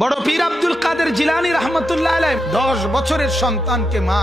বড় পীর আব্দুল কাদের জিলানী রহমতুল্লাহ আলাইহি 10 বছরের সন্তানকে মা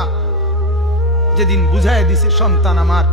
যেদিন বুঝায় দিছে সন্তান আমার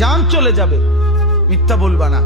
জান চলে যাবে, মিথ্যা বলবা না,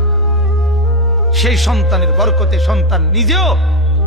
সেই সন্তানের বরকতে সন্তান নিজেও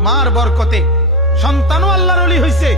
মার বরকতে সন্তানও আল্লাহর ওলি হইছে।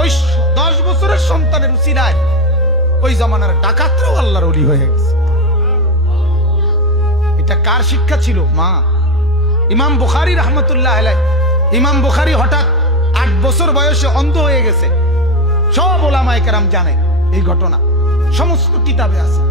ওই 10 বছরের সন্তানের উসিলায় ওই জামানার ডাকাতরাও আল্লাহর ওলি হয়ে গেছে। এটা কার শিক্ষা ছিল? মা। ইমাম বুখারী রহমতুল্লাহ আলাইহি, ইমাম বুখারী হঠাৎ 8 বছর বয়সে অন্ধ হয়ে গেছে। সব ওলামায়ে কেরাম জানে এই ঘটনা, সমস্ত কিতাবে আছে।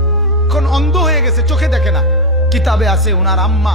এখন অন্ধ হয়ে গেছে, চোখে দেখে না, কিতাবে আছে। ওনার আম্মা,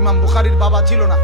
ইমাম বুখারীর বাবা ছিল না,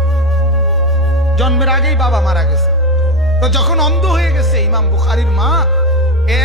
জন্মের আগেই বাবা মারা গেছে। তো যখন অন্ধ হয়ে গেছে, ইমাম বুখারীর মা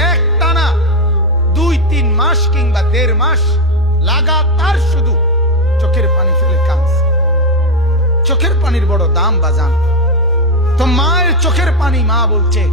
একটানা 2-3 মাস কিংবা 1.5 মাস লাগাতার শুধু চোখের পানি ফেলে কাঁদছে। চোখের পানির বড় দাম বাজান। তো মায়ের চোখের পানি, মা বলছে,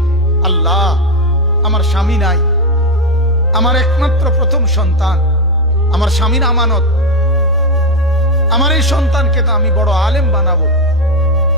আল্লাহ আমার স্বামী নাই, আমার একমাত্র প্রথম সন্তান, আমার স্বামীর আমানত, আমার এই সন্তানকে তো আমি বড় আলেম বানাবো,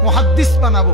মুহাদ্দিস বানাবো,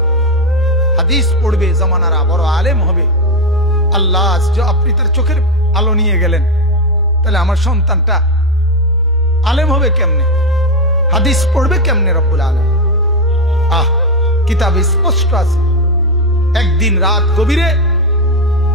হাদিস পড়বে, জামানারা বড় আলেম হবে। আল্লাহ আপনি তার চোখের আলো নিয়ে গেলেন, তাহলে আমার সন্তানটা আলেম হবে কেমনে, হাদিস পড়বে কেমনে রব্বুল আলামিন? কিতাবে স্পষ্ট আছে। একদিন রাত গভীরে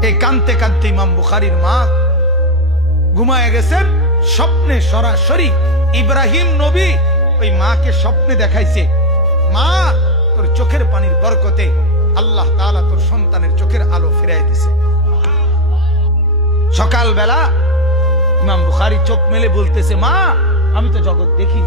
এই কানতে কানতে ইমাম বুখারীর মা ঘুমায় গেছেন। স্বপ্নে সরাসরি ইব্রাহিম নবী ওই মাকে স্বপ্নে দেখাইছে, মা তোর চোখের পানির বরকতে আল্লাহ তাআলা তোর সন্তানের চোখের আলো ফিরাই দিছে। সকালবেলা ইমাম বুখারী চোখ মেলে বলতেছে, মা আমি তো জগৎ দেখি,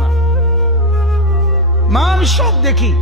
মা আমি সব দেখি।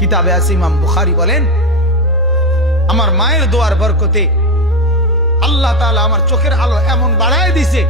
কিতাবে আছে, ইমাম বুখারী বলেন, আমার মায়ের দোয়ার বরকতে আল্লাহ তাআলা আমার চোখের আলো এমন বাড়ায় দিছে,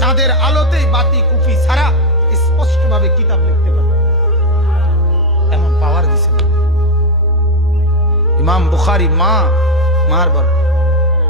চাঁদের আলোতেই বাতি কুফি ছাড়া স্পষ্ট ভাবে কিতাব লিখতে পারে, এমন পাওয়ার দিছে ইমাম বুখারী মার বরকত।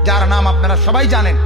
যার নাম আপনারা সবাই জানেন,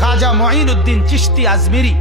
খাজা মুঈনুদ্দিন চিশতি আজমিরি।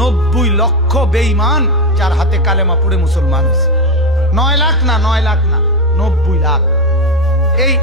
90 লক্ষ বেঈমান যার হাতে কালেমা পড়ে মুসলমান হয়েছে। 9 লাখ না, 90 লাখ। এই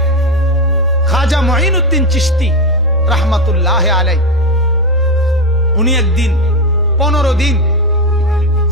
খাজা মুঈনুদ্দিন চিশতি রাহমাতুল্লাহ আলাইহি, উনি একদিন 15 দিন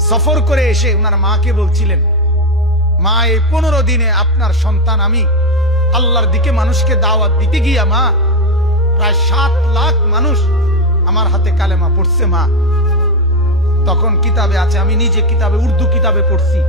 সফর করে এসে ওনার মাকে বলছিলেন, মা এই 15 দিনে আপনার সন্তান আমি আল্লাহর দিকে মানুষকে দাওয়াত দিতে গিয়া মা প্রায় 7 লাখ মানুষ আমার হাতে কালেমা পড়ছে মা। তখন কিতাবে আছে, আমি নিজে কিতাবে উর্দু কিতাবে পড়ছি,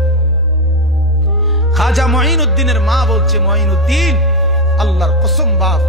খাজা মুঈনুদ্দিনের মা বলছে, মুঈনুদ্দিন আল্লাহর কসম বাপ,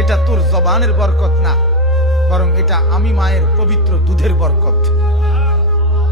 এটা তোর জবানের বরকত না, বরং এটা আমি মায়ের পবিত্র দুধের বরকত।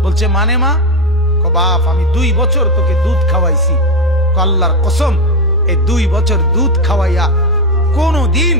বলছে মানে মা? বাপ আমি 2 বছর তোকে দুধ খাওয়াইছি। আল্লাহর কসম এই 2 বছর দুধ খাওয়াইয়া কোনো দিন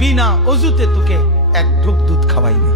বিনা অজুতে তোকে 1 ঢোক দুধ খাওয়াইনি।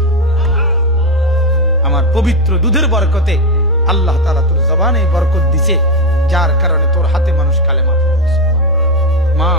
আমার পবিত্র দুধের বরকতে আল্লাহ তাআলা তোর জবানে বরকত দিছে, যার কারণে তোর হাতে মানুষ কালেমা পড়ছে। মা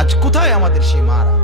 আজ কোথায় আমাদের সেই মারা?